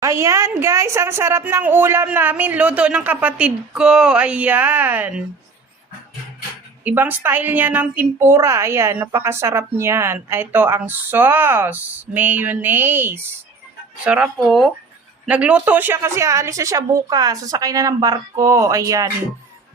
Ayan guys, ang sarap ng ulam namin. Luto ng kapatid ko. Ayan. Ibang style niya ng tempura. Ayan, napakasarap niyan. Ito ang sauce. Mayonnaise. Sarap po. Nagluto siya kasi aalis na siya bukas. Sasakay na ng barko. Ayan.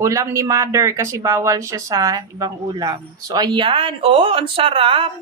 Ulam ni mother kasi bawal siya sa ibang ulam. So ayan. Oh, ang sarap.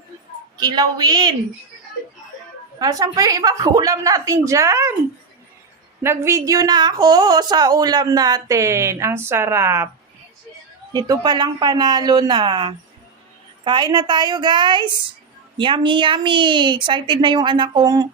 Kilawin. Saan pa yung ibang ulam natin dyan? Nag-video na ako sa ulam natin. Ang sarap. Ito palang panalo na. Kain na tayo, guys. Yummy, yummy. Excited na yung anak kong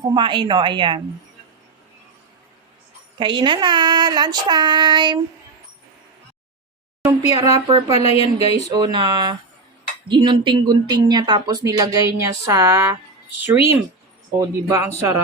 kumain, no. Ayan. Kainan na. Lunchtime. Lumpia wrapper pala yan, guys. O na ginunting-gunting niya tapos nilagay niya sa shrimp. O, di ba ang sarap?